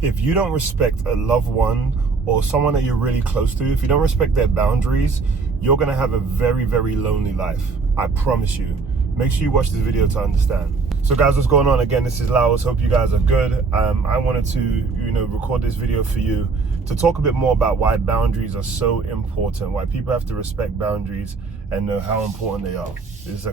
If you don't respect a loved one or someone that you're really close to, if you don't respect their boundaries, you're going to have a very, very lonely life. I promise you. Make sure you watch this video to understand. So guys, what's going on? Again, this is Lauwerz. Hope you guys are good. I wanted to, record this video for you to talk a bit more about why boundaries are so important, why people have to respect boundaries and know how important they are. It's a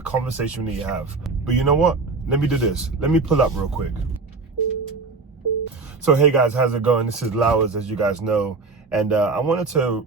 conversation we need to have. But you know what? Let me do this. Let me pull up real quick. So hey guys, how's it going? This is Lauwerz, as you guys know. And I wanted to,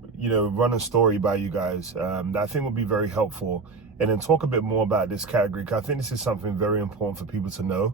run a story by you guys that I think would be very helpful, and then talk a bit more about this category, because I think this is something very important for people to know.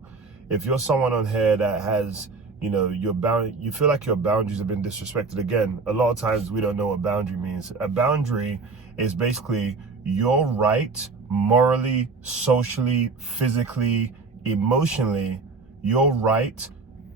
If you're someone on here that has, you feel like your boundaries have been disrespected, again, a lot of times we don't know what boundary means. A boundary is basically your right, morally, socially, physically, emotionally, your right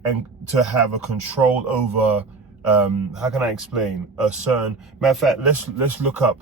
and to have a control over, how can I explain, a certain, matter of fact, let's look up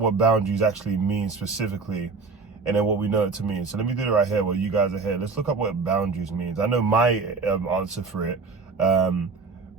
what boundaries actually mean specifically, and then what we know it to mean. So let me do it right here while you guys are here. Let's look up what boundaries means. I know my answer for it.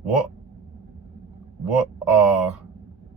What are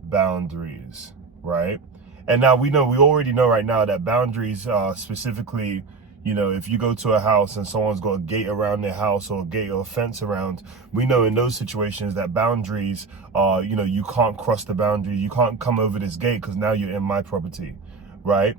boundaries, right? And now we already know right now that boundaries are specifically, if you go to a house and someone's got a gate around their house or a gate or a fence around, we know in those situations that boundaries are, you can't cross the boundary. You can't come over this gate because now you're in my property, right?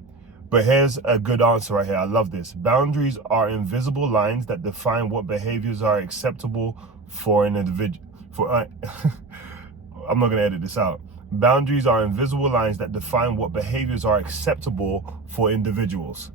But here's a good answer right here. I love this. Boundaries are invisible lines that define what behaviors are acceptable for an individual. I'm not going to edit this out. Boundaries are invisible lines that define what behaviors are acceptable for individuals.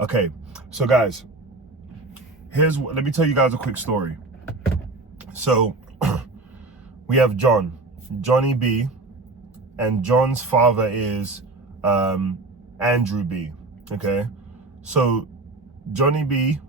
Okay, so guys, let me tell you guys a quick story. So we have Johnny B, and John's father is Andrew B. Okay, so Johnny B,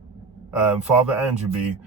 father Andrew B,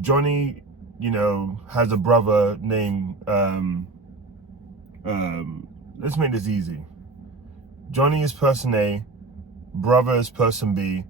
Johnny, has a brother named, let's make this easy. Johnny is person A, brother is person B,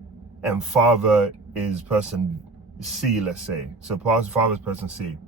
and father is person C, let's say. So father's person C.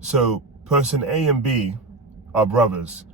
So person A and B are brothers.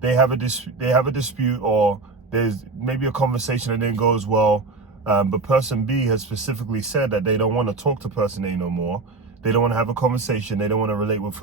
They have a dispute, or there's maybe a conversation that didn't go as well, but person B has specifically said that they don't want to talk to person A no more. They don't want to have a conversation. They don't want to relate with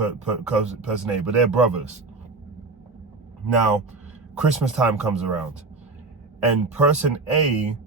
person A, but they're brothers. Now, Christmas time comes around, and person A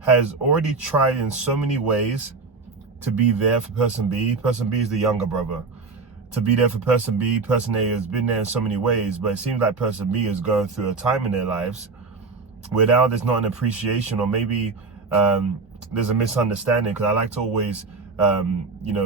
has already tried in so many ways to be there for person B. Person B is the younger brother. To be there for person B, person A has been there in so many ways, but it seems like person B is going through a time in their lives where now there's not an appreciation, or maybe there's a misunderstanding, because I like to always,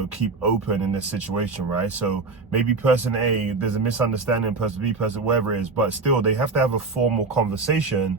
keep open in this situation, right? So maybe person A, there's a misunderstanding, person B, person whatever it is, but still they have to have a formal conversation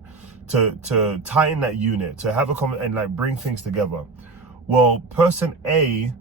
to tighten that unit, to have and bring things together. Well, person A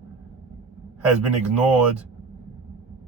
has been ignored,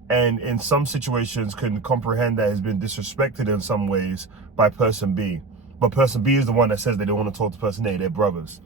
and in some situations can comprehend that has been disrespected in some ways by person B. But person B is the one that says they don't want to talk to person A. They're brothers.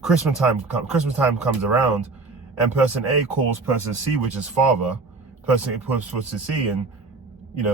Christmas time comes around, and person A calls person C, which is father. Person A puts to C, and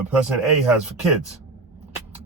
person A has kids,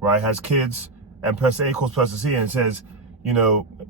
right? Has kids. And person A calls person C and says,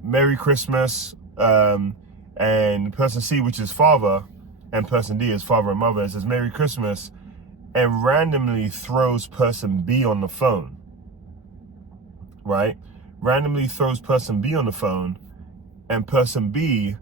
Merry Christmas, and person C, which is father, and person D is father and mother, and says Merry Christmas, and randomly throws person B on the phone, right? Randomly throws person B on the phone, and person B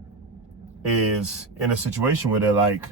is in a situation where they're like,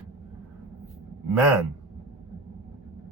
man,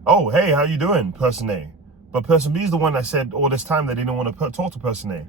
oh, hey, how you doing, person A? But person B is the one that said all this time that they didn't want to talk to person A.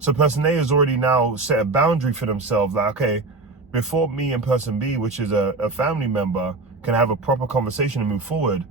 So person A has already now set a boundary for themselves, like, okay, before me and person B, which is a family member, can have a proper conversation and move forward,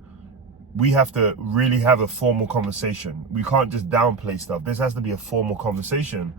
we have to really have a formal conversation. We can't just downplay stuff. This has to be a formal conversation,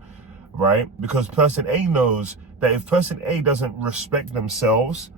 right? Because person A knows that if person A doesn't respect themselves,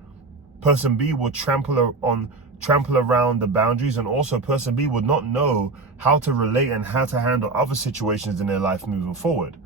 person B will trample around the boundaries, and also person B would not know how to relate and how to handle other situations in their life moving forward.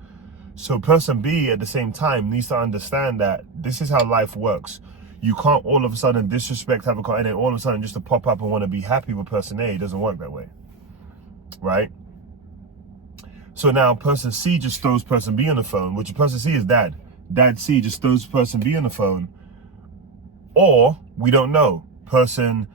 So person B at the same time needs to understand that this is how life works. You can't all of a sudden disrespect, have a and then all of a sudden just to pop up and want to be happy with person A. It doesn't work that way, right? So now person C just throws person B on the phone, which person C is dad. Dad C just throws person B on the phone. Or, we don't know, person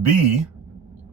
B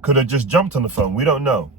could have just jumped on the phone. We don't know.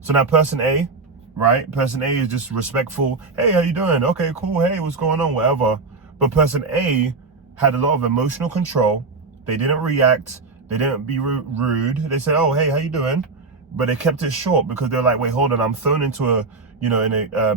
So now person A, right? Person A is just respectful. Hey, how you doing? Okay, cool. Hey, what's going on? Whatever. But person A had a lot of emotional control. They didn't react. They didn't be rude. They said, oh, hey, how you doing? But they kept it short because they're like, wait, hold on. I'm thrown into a,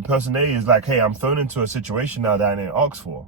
person A is like, hey, I'm thrown into a situation now that I didn't ask for.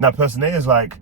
Now, person A is like,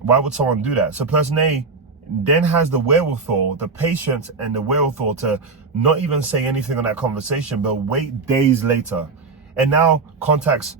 why would someone do that? So person A then has the wherewithal, the patience and the wherewithal to not even say anything on that conversation, but wait days later. And now contacts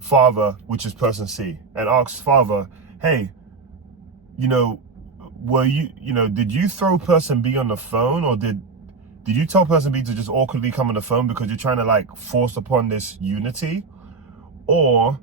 father, which is person C, and asks father, hey, did you throw person B on the phone, or did you tell person B to just awkwardly come on the phone because you're trying to like force upon this unity? Or,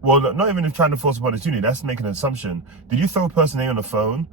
well, not even trying to force upon this unity, that's making an assumption. Did you throw person A on the phone,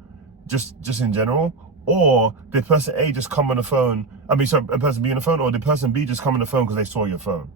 just in general? Or did person A just come on the phone, person B on the phone, or did person B just come on the phone because they saw your phone?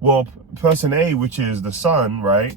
Well, person A, which is the son, right,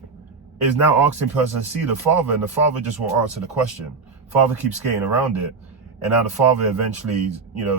is now asking person C, the father, and the father just won't answer the question. Father keeps skating around it, and now the father eventually,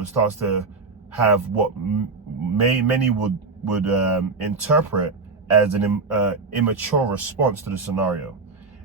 starts to have what many would interpret as an immature response to the scenario.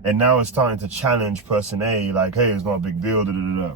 And now it's starting to challenge person A, like, hey, it's not a big deal, da da da.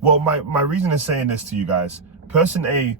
Well, my reason in saying this to you guys, person A's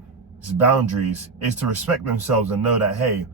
boundaries is to respect themselves and know that, hey,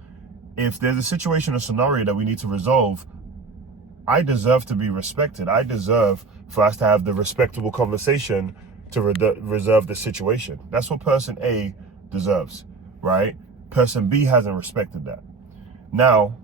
if there's a situation or scenario that we need to resolve, I deserve to be respected. I deserve for us to have the respectable conversation to resolve the situation. That's what person A deserves, right? Person B hasn't respected that. Now,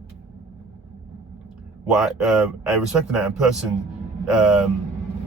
I respected that, and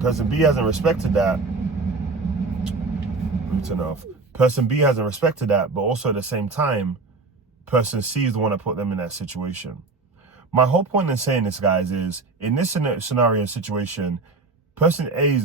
person B hasn't respected that. Turn off. Person B hasn't respected that, but also at the same time, person C is the one that put them in that situation. My whole point in saying this, guys, is in this scenario and situation, person A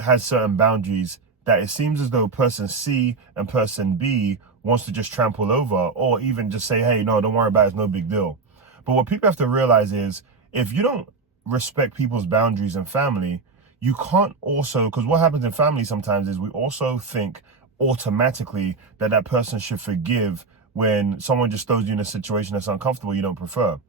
has certain boundaries that it seems as though person C and person B wants to just trample over, or even just say, hey, no, don't worry about it, it's no big deal. But what people have to realize is, if you don't respect people's boundaries in family, you can't also, because what happens in family sometimes is we also think automatically that person should forgive when someone just throws you in a situation that's uncomfortable you don't prefer.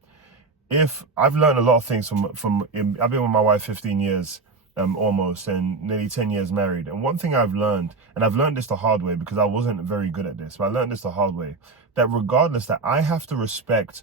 If I've learned a lot of things I've been with my wife 15 years almost, and nearly 10 years married. And one thing I've learned, and I've learned this the hard way because I wasn't very good at this, but I learned this the hard way, that regardless, that I have to respect,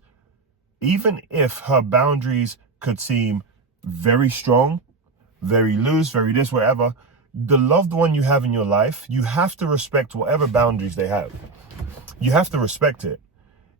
even if her boundaries could seem very strong, very loose, very this, whatever, the loved one you have in your life, you have to respect whatever boundaries they have. You have to respect it.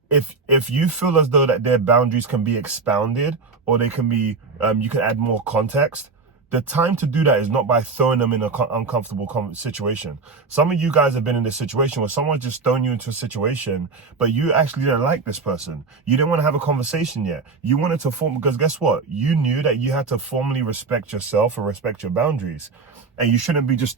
If you feel as though that their boundaries can be expounded, or they can be, you can add more context, the time to do that is not by throwing them in an uncomfortable situation. Some of you guys have been in this situation where someone's just thrown you into a situation, but you actually didn't like this person. You didn't want to have a conversation yet. You wanted to form, because guess what? You knew that you had to formally respect yourself and respect your boundaries. And you shouldn't be just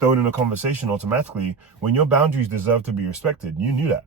thrown in a conversation automatically when your boundaries deserve to be respected. You knew that.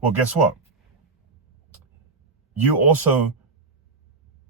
Well, guess what? You also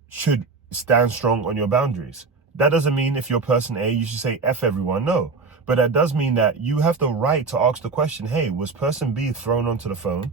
should stand strong on your boundaries. That doesn't mean if you're person A, you should say F everyone. No. But that does mean that you have the right to ask the question, hey, was person B thrown onto the phone?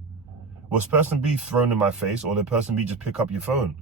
Was person B thrown in my face, or did person B just pick up your phone?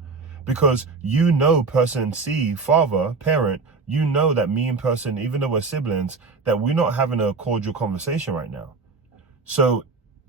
Because you know person C, father, parent, you know that me and person, even though we're siblings, that we're not having a cordial conversation right now. So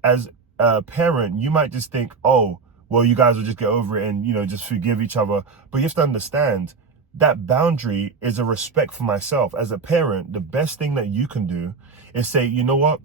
as a parent, you might just think, oh, well, you guys will just get over it and, just forgive each other. But you have to understand that boundary is a respect for myself. As a parent, the best thing that you can do is say, you know what?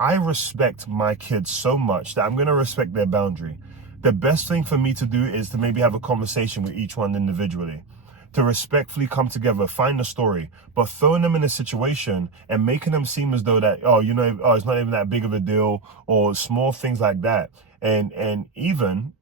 I respect my kids so much that I'm going to respect their boundary. The best thing for me to do is to maybe have a conversation with each one individually, to respectfully come together, find a story, but throwing them in a situation and making them seem as though that, it's not even that big of a deal, or small things like that. And even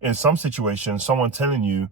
in some situations, someone telling you,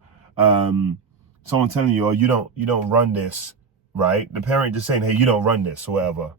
someone telling you, oh, you don't run this, right? The parent just saying, hey, you don't run this or whatever.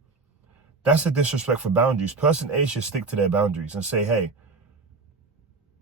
That's a disrespect for boundaries. Person A should stick to their boundaries and say, hey,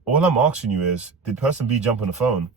all I'm asking you is, did person B jump on the phone?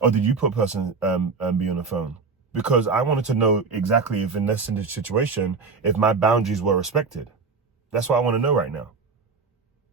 Or did you put person B on the phone? Because I wanted to know exactly if in this situation, if my boundaries were respected. That's what I want to know right now.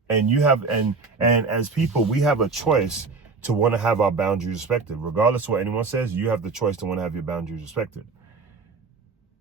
And you have, and as people, we have a choice to want to have our boundaries respected. Regardless of what anyone says, you have the choice to want to have your boundaries respected.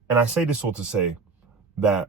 And I say this all to say that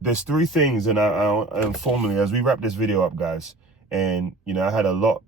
there's three things, and I informally, as we wrap this video up, guys, and you know, I had a lot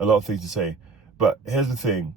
of things to say, but here's the thing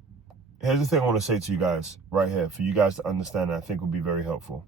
I want to say to you guys right here, for you guys to understand, and I think will be very helpful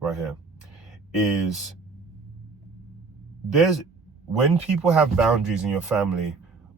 right here, is when people have boundaries in your family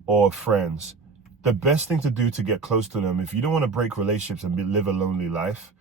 or friends, the best thing to do to get close to them, if you don't want to break relationships and live a lonely life,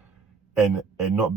and not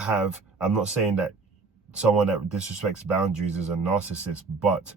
have, I'm not saying that someone that disrespects boundaries is a narcissist, but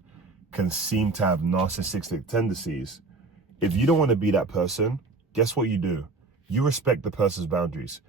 can seem to have narcissistic tendencies. If you don't want to be that person, guess what you do? You respect the person's boundaries.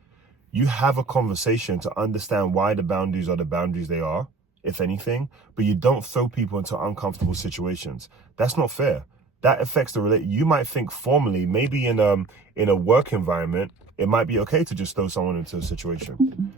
You have a conversation to understand why the boundaries are the boundaries they are, if anything, but you don't throw people into uncomfortable situations. That's not fair. That affects the relationship. You might think formally, maybe in a work environment, it might be okay to just throw someone into a situation.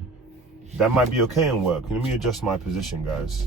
That might be okay in work. Let me adjust my position, guys.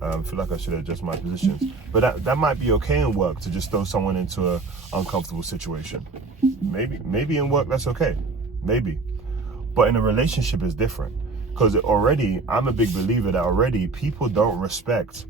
I feel like I should adjust my positions. But that might be okay in work to just throw someone into an uncomfortable situation. Maybe in work that's okay. Maybe. But in a relationship it's different. Because already, I'm a big believer that already people don't respect.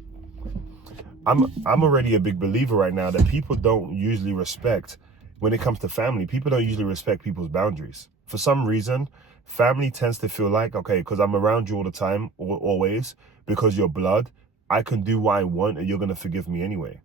I'm already a big believer right now that people don't usually respect, when it comes to family, people don't usually respect people's boundaries. For some reason, family tends to feel like, okay, because I'm around you all the time, always, because you're blood, I can do what I want and you're going to forgive me anyway.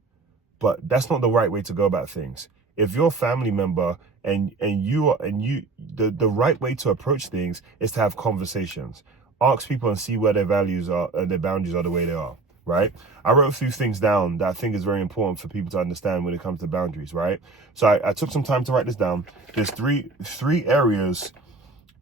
But that's not the right way to go about things. If you're a family member and the right way to approach things is to have conversations. Ask people and see where their values are and their boundaries are the way they are, right? I wrote a few things down that I think is very important for people to understand when it comes to boundaries, right? So I took some time to write this down. There's three areas,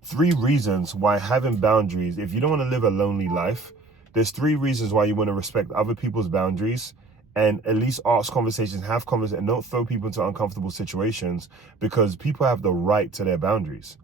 three reasons why having boundaries, if you don't want to live a lonely life, there's three reasons why you want to respect other people's boundaries and at least ask conversations, have conversations, and don't throw people into uncomfortable situations, because people have the right to their boundaries.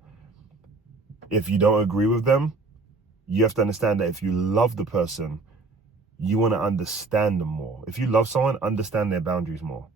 If you don't agree with them, you have to understand that if you love the person, you want to understand them more. If you love someone, understand their boundaries more.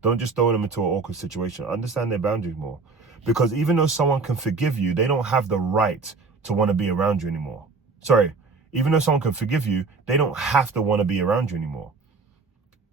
Don't just throw them into an awkward situation. Understand their boundaries more. Because even though someone can forgive you, they don't have the right to want to be around you anymore. Sorry, even though someone can forgive you, they don't have to want to be around you anymore.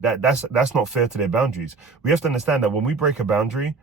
That's not fair to their boundaries. We have to understand that when we break a boundary,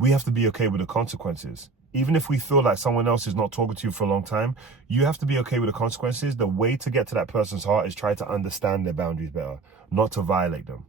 we have to be okay with the consequences. Even if we feel like someone else is not talking to you for a long time, you have to be okay with the consequences. The way to get to that person's heart is try to understand their boundaries better, not to violate them,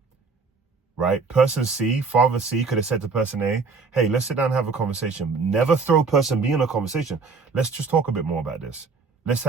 right? Person C, Father C could have said to person A, hey, let's sit down and have a conversation. Never throw person B in a conversation. Let's just talk a bit more about this. Let's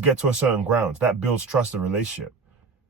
get to a certain grounds. That builds trust in a relationship.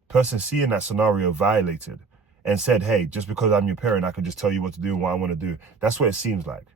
Person C in that scenario violated and said, hey, just because I'm your parent, I can just tell you what to do and what I want to do. That's what it seems like.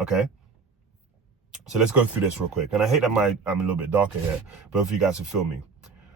Okay? So let's go through this real quick. And I hate that I'm a little bit darker here, but hopefully you guys can feel me.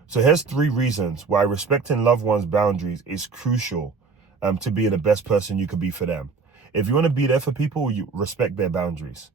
So here's three reasons why respecting loved ones' boundaries is crucial to be the best person you could be for them. If you want to be there for people, you respect their boundaries.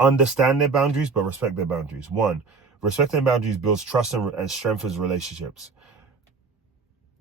Understand their boundaries, but respect their boundaries. One, respecting boundaries builds trust and strengthens relationships.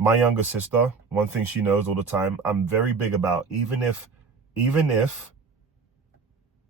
My younger sister, one thing she knows all the time, I'm very big about, even if,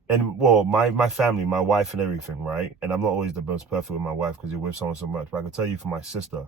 and well, my family, my wife and everything, right? And I'm not always the most perfect with my wife because you're with someone so much, but I can tell you for my sister,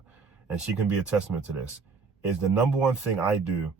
and she can be a testament to this, is the number one thing I do,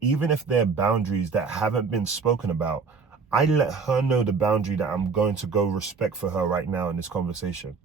even if there are boundaries that haven't been spoken about, I let her know the boundary that I'm going to go respect for her right now in this conversation.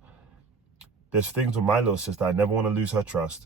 There's things with my little sister, I never want to lose her trust.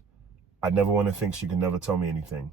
I never want to think she can never tell me anything.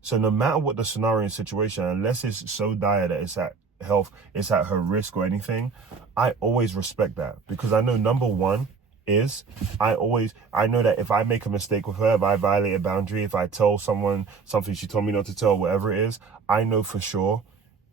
So no matter what the scenario and situation, unless it's so dire that it's at health, it's at her risk or anything, I always respect that, because I know, number one, is I know that if I make a mistake with her, if I violate a boundary, if I tell someone something she told me not to tell, whatever it is, I know for sure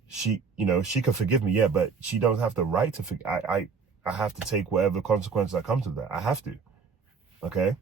she can forgive me, yeah, but she don't have the right to forgive. I have to take whatever consequences that come to that. I have to, okay?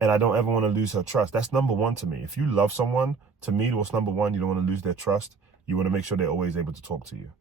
And I don't ever want to lose her trust. That's number one to me. If you love someone, to me, what's number one? You don't want to lose their trust. You want to make sure they're always able to talk to you.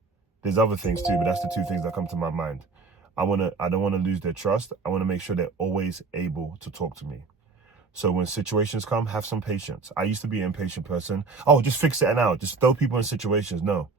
There's other things too, but that's the two things that come to my mind. I don't want to lose their trust. I want to make sure they're always able to talk to me. So when situations come, have some patience. I used to be an impatient person. Oh, just fix it and out. Just throw people in situations. No.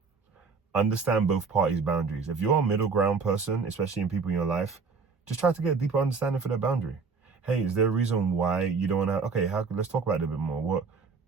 Understand both parties' boundaries. If you're a middle ground person, especially in people in your life, just try to get a deeper understanding for their boundary. Hey, is there a reason why you don't want to? Okay, let's talk about it a bit more. What,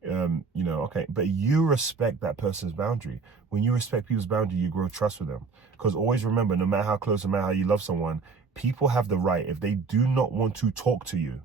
okay, but you respect that person's boundary. When you respect people's boundary, you grow trust with them. Because always remember, no matter how close, no matter how you love someone, people have the right. If they do not want to talk to you,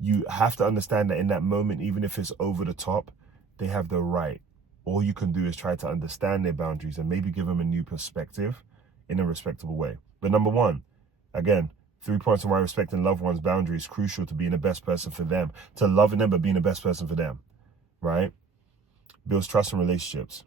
you have to understand that in that moment, even if it's over the top, they have the right. All you can do is try to understand their boundaries and maybe give them a new perspective in a respectable way. But number one, again, 3 points on why respecting loved ones' boundaries is crucial to being the best person for them, to loving them, but being the best person for them, right? Builds trust in relationships.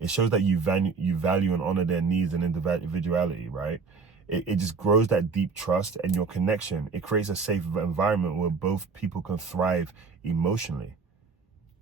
It shows that you value and honor their needs and individuality, right? It just grows that deep trust and your connection. It creates a safe environment where both people can thrive emotionally.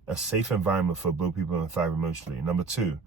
A safe environment for both people to thrive emotionally. Number 2,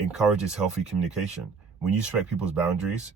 encourages healthy communication. When you respect people's boundaries,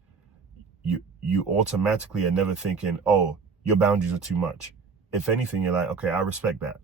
you automatically are never thinking, oh, your boundaries are too much. If anything, you're like, okay, I respect that.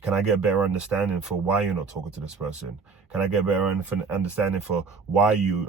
Can I get a better understanding for why you're not talking to this person? Can I get a better understanding for why you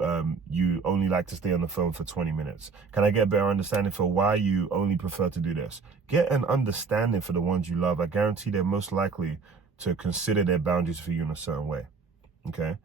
only like to stay on the phone for 20 minutes? Can I get a better understanding for why you only prefer to do this? Get an understanding for the ones you love. I guarantee they're most likely to consider their boundaries for you in a certain way, okay?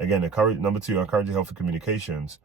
Again, number 2, encourage healthy communications.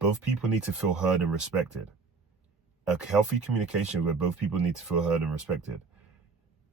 Both people need to feel heard and respected. A healthy communication where both people need to feel heard and respected.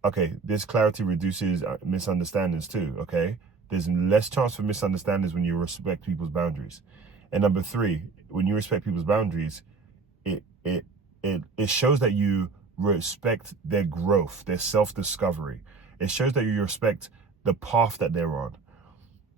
Okay, this clarity reduces misunderstandings too, okay? There's less chance for misunderstandings when you respect people's boundaries. And number 3, when you respect people's boundaries, it shows that you respect their growth, their self-discovery. It shows that you respect the path that they're on.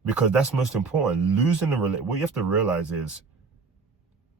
Because that's most important. Losing what you have to realize is,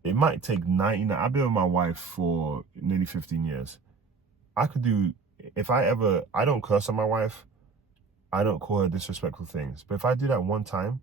it might take 99. I've been with my wife for nearly 15 years. I don't curse on my wife. I don't call her disrespectful things. But if I do that one time,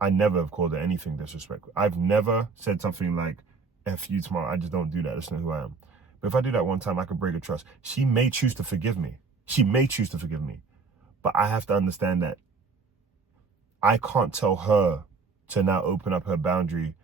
I never have called her anything disrespectful. I've never said something like, F you tomorrow. I just don't do that. That's not who I am. But if I do that one time, I could break a trust. She may choose to forgive me. But I have to understand that I can't tell her to now open up her boundary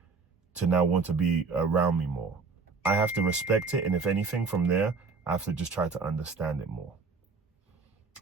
to now want to be around me more. I have to respect it. And if anything from there, I have to just try to understand it more.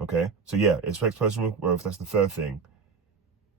Okay? So yeah, it respects personal growth. That's the 3rd thing.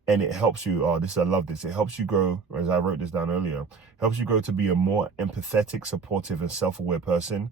And it helps you, I love this. It helps you grow, as I wrote this down earlier, helps you grow to be a more empathetic, supportive, and self-aware person,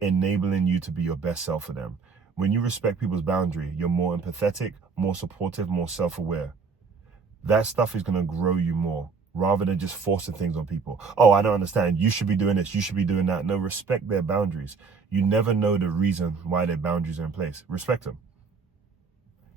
enabling you to be your best self for them. When you respect people's boundary, you're more empathetic, more supportive, more self-aware. That stuff is going to grow you more, rather than just forcing things on people. Oh, I don't understand. You should be doing this. You should be doing that. No, respect their boundaries. You never know the reason why their boundaries are in place. Respect them.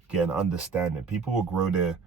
Get an understanding. People will grow their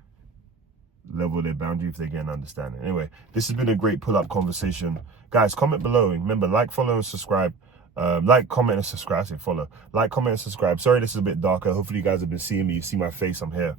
level of their boundary if they get an understanding. Anyway, this has been a great pull-up conversation. Guys, comment below. Remember, like, follow, and subscribe. Like, comment, and subscribe. I say follow. Like, comment, and subscribe. Sorry this is a bit darker. Hopefully you guys have been seeing me. You see my face. I'm here.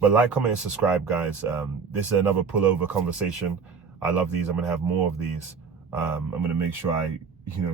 But like, comment, and subscribe, guys. This is another pullover conversation. I love these. I'm going to have more of these. I'm going to make sure I,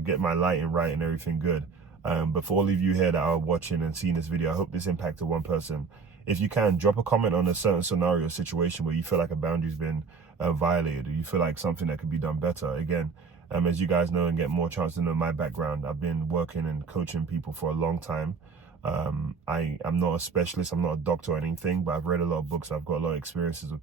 get my lighting right and everything good. But for all of you here that are watching and seeing this video, I hope this impacted one person. If you can, drop a comment on a certain scenario or situation where you feel like a boundary's been violated, or you feel like something that could be done better. Again, as you guys know and get more chance to know my background, I've been working and coaching people for a long time. I'm not a specialist, I'm not a doctor or anything, but I've read a lot of books, I've got a lot of experiences with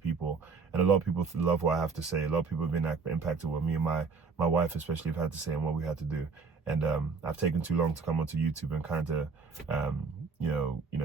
people, and a lot of people love what I have to say. A lot of people have been impacted with me and my wife especially have had to say and what we had to do. And I've taken too long to come onto YouTube and kind of,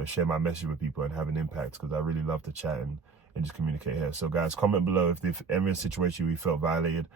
share my message with people and have an impact, because I really love to chat and just communicate here. So guys, comment below if ever in a situation we felt violated,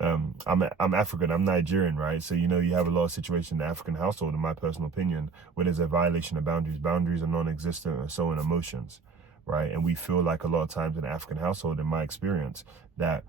I'm African, I'm Nigerian, right? So, you know, you have a lot of situations in the African household, in my personal opinion, where there's a violation of boundaries. Boundaries are non-existent, and so are emotions, right? And we feel like a lot of times in the African household, in my experience, that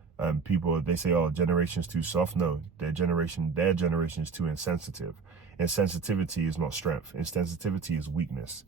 people, they say, oh, generation's too soft. No, their generation is too insensitive. Insensitivity is not strength. Insensitivity is weakness.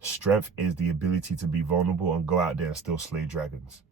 Strength is the ability to be vulnerable and go out there and still slay dragons.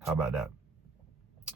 How about that?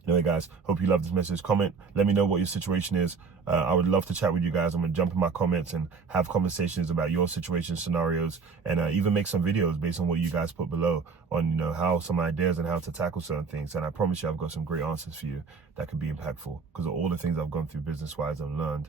Anyway, guys, hope you love this message. Comment, let me know what your situation is. I would love to chat with you guys. I'm going to jump in my comments and have conversations about your situation, scenarios, and even make some videos based on what you guys put below on, you know, how some ideas and how to tackle certain things. And I promise you, I've got some great answers for you that could be impactful because of all the things I've gone through business-wise and learned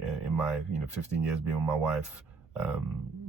in my, 15 years being with my wife,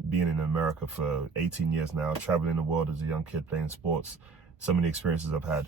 being in America for 18 years now, traveling the world as a young kid, playing sports, so many experiences I've had.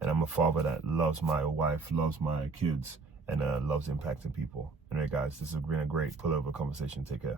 And I'm a father that loves my wife, loves my kids, and loves impacting people. Anyway, guys, this has been a great pullover conversation. Take care.